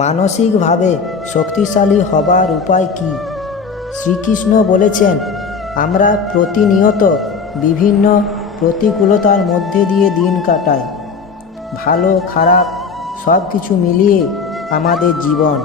মানসিকভাবে শক্তিশালী হবার উপায় কি? শ্রীকৃষ্ণ বলেছেন, আমরা প্রতিনিয়ত বিভিন্ন প্রতিকূলতার মধ্যে দিয়ে দিন কাটাই। ভালো খারাপ সব কিছু মিলিয়ে আমাদের জীবন।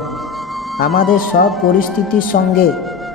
আমাদের সব পরিস্থিতির সঙ্গে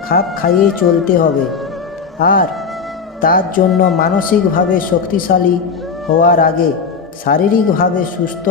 খাপ খাইয়ে চলতে হবে। আর তার জন্য মানসিকভাবে শক্তিশালী হওয়ার আগে শারীরিকভাবে সুস্থ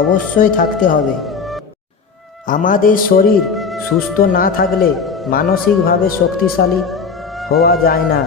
অবশ্যই থাকতে হবে। আমাদের শরীর সুস্থ না থাকলে মানসিকভাবে শক্তিশালী হওয়া যায় না।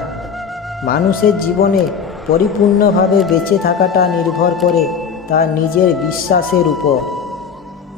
মানুষের জীবনে পরিপূর্ণভাবে বেঁচে থাকাটা নির্ভর করে তার নিজের বিশ্বাসের উপর।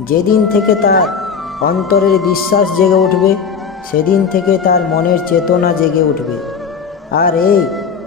যেদিন থেকে তার অন্তরের বিশ্বাস জেগে উঠবে, সেদিন থেকে তার মনের চেতনা জেগে উঠবে। আর এই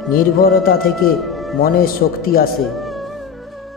নির্ভরতা থেকে মনের শক্তি আসে।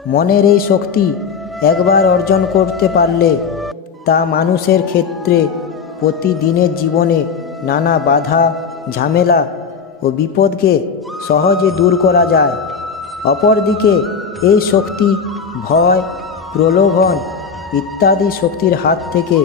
মনের এই শক্তি একবার অর্জন করতে পারলে তা মানুষের ক্ষেত্রে প্রতিদিনের জীবনে নানা বাধা ঝামেলা ও বিপদকে সহজে দূর করা যায়। অপরদিকে এই শক্তি ভয় প্রলোভন ইত্যাদি শক্তির হাত থেকে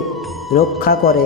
রক্ষা করে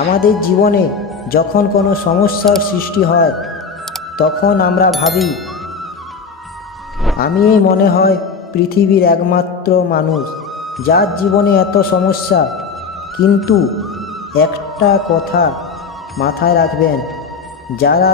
আমাদের জীবনে যখন কোনো সমস্যার সৃষ্টি হয়, তখন আমরা ভাবি, আমিই মনে হয় পৃথিবীর একমাত্র মানুষ যার জীবনে এত সমস্যা। কিন্তু একটা কথা মাথায় রাখবেন, যারা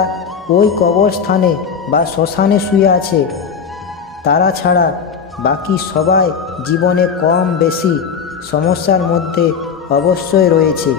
ওই কবরস্থানে বা শ্মশানে শুয়ে আছে, তারা ছাড়া বাকি সবাই জীবনে কম বেশি সমস্যার মধ্যে অবশ্যই রয়েছে।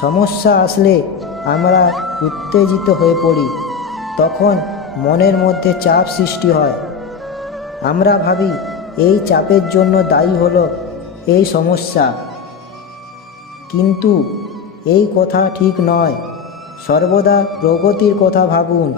সমস্যা আসলে আমরা উত্তেজিত হয়ে পড়ি, তখন মনের মধ্যে চাপ সৃষ্টি হয়। আমরা ভাবি এই চাপের জন্য দায়ী হলো এই সমস্যা। কিন্তু এই কথা ঠিক নয়। সর্বদা প্রগতির কথা ভাবুন,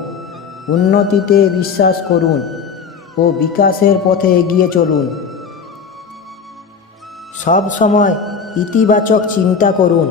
উন্নতিতে বিশ্বাস করুন ও বিকাশের পথে এগিয়ে চলুন। সব সময় ইতিবাচক চিন্তা করুন,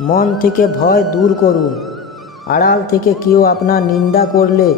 মন থেকে ভয় দূর করুন। আড়াল থেকে কেউ আপনার নিন্দা করলে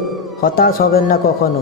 হতাশ হবেন না কখনো।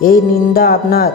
এই নিন্দা আপনার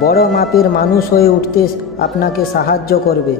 বড় মাপের মানুষ হয়ে উঠতে আপনাকে সাহায্য করবে।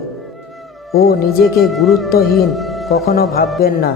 ও নিজেকে গুরুত্বহীন কখনো ভাববেন না।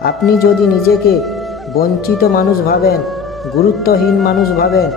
আপনি যদি নিজেকে বঞ্চিত মানুষ ভাবেন, গুরুত্বহীন মানুষ ভাবেন,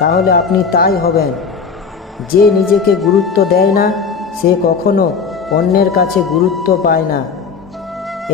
তাহলে আপনি তাই হবেন। যে নিজেকে গুরুত্ব দেয় না, সে কখনো অন্যের কাছে গুরুত্ব পায় না।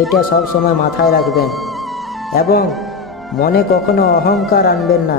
এটা সব সময় মাথায় রাখবেন এবং মনে কখনো অহংকার আনবেন না।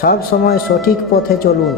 সব সময় সঠিক পথে চলুন,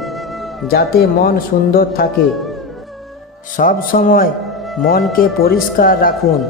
যাতে মন সুন্দর থাকে। সব সময় মনকে পরিষ্কার রাখুন।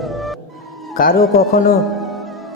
কারো কখনো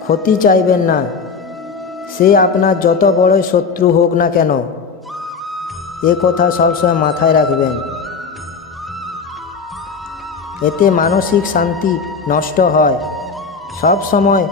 ক্ষতি চাইবেন না, সে আপনার যত বড়ই শত্রু হোক না কেন। এ কথা সবসময় মাথায় রাখবেন। এতে মানসিক শান্তি নষ্ট হয়। সব সময়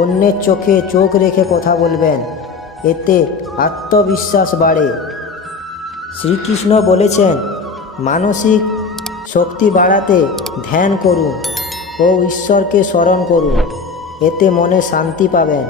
অন্যের চোখে চোখ রেখে কথা বলবেন, এতে আত্মবিশ্বাস বাড়ে। শ্রীকৃষ্ণ বলেছেন, মানসিক শক্তি বাড়াতে ধ্যান করুন ও ঈশ্বরকে স্মরণ করুন, এতে মনে শান্তি পাবেন।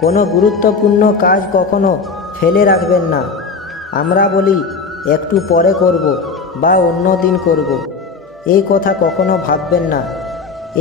কোনো গুরুত্বপূর্ণ কাজ কখনো ফেলে রাখবেন না। আমরা বলি একটু পরে করব বা অন্য দিন করব, এই কথা কখনো ভাববেন না।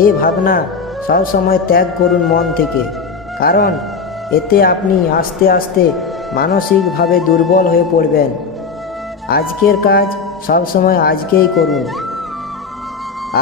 এই ভাবনা সব সময় ত্যাগ করুন মন থেকে, কারণ এতে আপনি আস্তে আস্তে মানসিকভাবে দুর্বল হয়ে পড়বেন। আজকের কাজ সব সময় আজকেই করুন।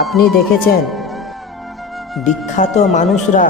আপনি দেখেছেন, বিখ্যাত মানুষরা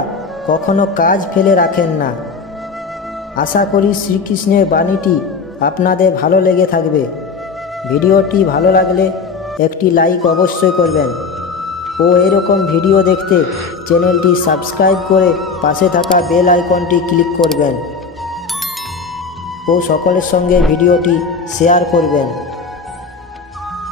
কখনো কাজ ফেলে রাখেন না। আশা করি শ্রীকৃষ্ণের বাণীটি আপনাদের ভালো লেগে থাকবে। ভিডিওটি ভালো লাগলে একটি লাইক অবশ্যই করবেন ও এরকম ভিডিও দেখতে চ্যানেলটি সাবস্ক্রাইব করে পাশে থাকা বেল আইকনটি ক্লিক করবেন ও সকলের সঙ্গে ভিডিওটি শেয়ার করবেন।